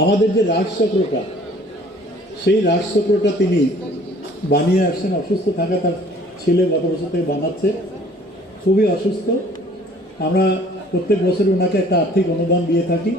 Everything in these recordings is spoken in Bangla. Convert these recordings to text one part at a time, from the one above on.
আমাদের যে রাজচক্রটা, সেই রাজচক্রটা তিনি বানিয়ে আসছেন। অসুস্থ থাকা তার ছেলে গত বছর থেকে বানাচ্ছে, খুবই অসুস্থ। আমরা প্রত্যেক বছর ওনাকে একটা আর্থিক অনুদান দিয়ে থাকি,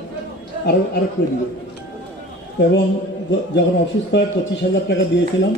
আরো করে দিয়ে, এবং যখন অসুস্থ হয় 25,000 টাকা দিয়েছিলাম।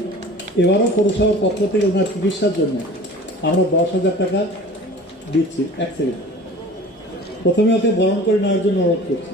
এবারও পৌরসভার পক্ষ থেকে ওনার চিকিৎসার জন্য আমরা 10,000 টাকা দিচ্ছি। এক সেকেন্ড, প্রথমে ওকে বরণ করে নেওয়ার জন্য অনুরোধ করছি।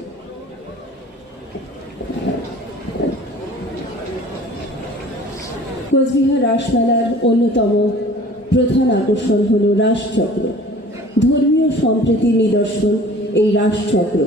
কোচবিহার রাসমেলার অন্যতম প্রধান আকর্ষণ হল রাসচক্র। ধর্মীয় সম্প্রীতির নিদর্শন এই রাসচক্র।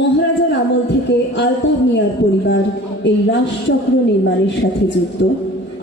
মহারাজার আমল থেকে আলতাফ মিয়ার পরিবার এই রাসচক্র নির্মাণের সাথে যুক্ত।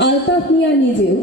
আলতাফ মিয়া নিজেও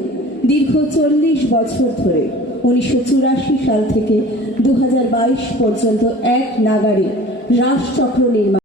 দীর্ঘ 40 বছর ধরে 1984 সাল থেকে 2022 পর্যন্ত এক নাগাড়ে রাসচক্র নির্মাণ